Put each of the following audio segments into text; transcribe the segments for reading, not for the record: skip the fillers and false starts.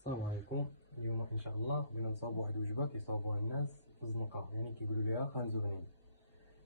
السلام عليكم. اليوم ان شاء الله بغينا نصاوبوا واحد الوجبه كيصاوبوها الناس في الزنقه، يعني كيقولوا ليها خنزو هنين.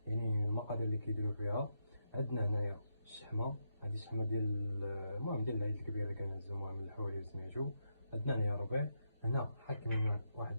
يعني المقادير اللي كيديروا فيها: عندنا هنايا الشحمه، هذه الشحمه ديال المهم ديال العيد الكبير اللي كنهزو المهم من الحوايج سميتو. عندنا هنايا ربيع، هنا حكمنا واحد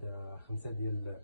5 ديال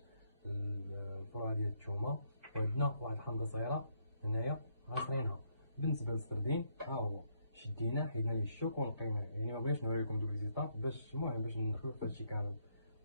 الفرع ديال الثومه، وعندنا واحد الحامضه صغيره هنايا عصرينها. بالنسبه للسردين ها هو شدينا حيدنا ليه الشوك ونقيناه، يعني ما بغيتش نوريكم دوك الزيطات باش المهم باش ندخلو في هادشي كامل.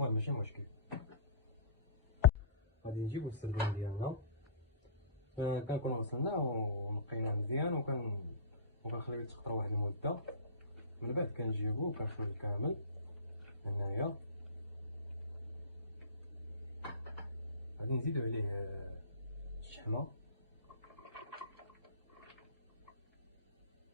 المهم ماشي مشكل. غادي نجيبو السردين ديالنا، كنكونو غسلناه ونقيناه مزيان وكنخليوه يتخطر واحد المده. من بعد كنجيبو كنخلوه كامل هنايا. غادي نزيدو عليه الشحمه،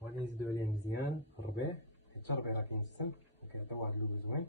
وغادي نزيدو عليه مزيان الربيع، حيت الربيع راه كينسم وكيعطي واحد اللون زوين.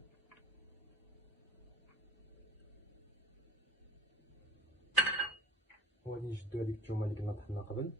وغادي نشدو هاديك الثومه اللي كنا طحنا قبل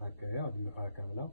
هكايا، غادي نديروها كامله.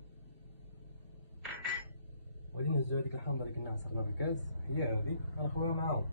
وغادي نهزو هاديك الحامضه اللي كنا عصرنا بالكاس، هي هادي غنخلوها معاهم.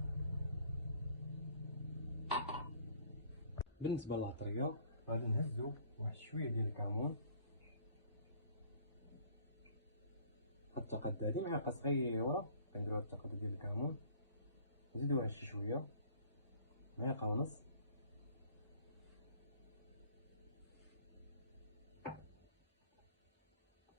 بالنسبه للعطريه غادي نهزو واحد شويه ديال الكمون، هاد التقد هادي معلقه صغيره كنديرو هاد التقد ديال الكمون، نزيدو واحد شويه معلقه ونص،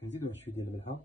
كنزيدو واحد شويه ديال الملحه،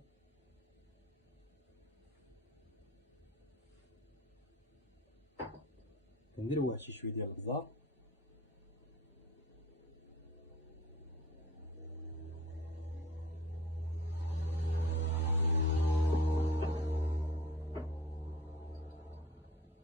كنديرو واحد شويه ديال البزار،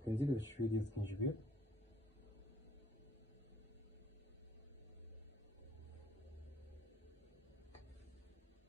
كنزيدو واحد شويه ديال الزنجبيل،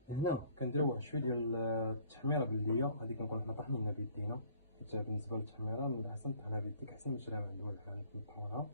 هنا كنديرو واحد شويه ديال التحميره بالليه، هادي كنكون حنا طاحنينها بيدينا، حيت بالنسبه للتحميره من الاحسن طحنها بيديك احسن من تشريها من عند واحد الحانوت وتطحنها.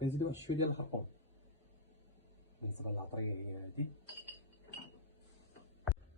كنزيدو واحد شويه ديال الخرقوم. بالنسبه للعطريه هي هادي،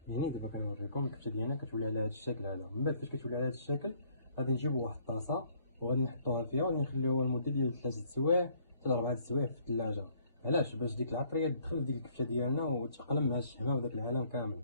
يعني دابا كنوريكم الكبشه ديالنا كتولي على هذا الشكل هذا. من بعد فاش كتولي على هذا الشكل غادي نجيبو واحد الطاسه وغادي نحطوها فيها وغادي نخليوها لمده ديال 3 سوايع حتى ل 4 سوايع في الثلاجه. علاش؟ باش ديك العطريه تدخل في ديك الكبشه ديالنا وتقلم مع الشحمه وداك العالم كامل.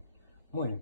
المهم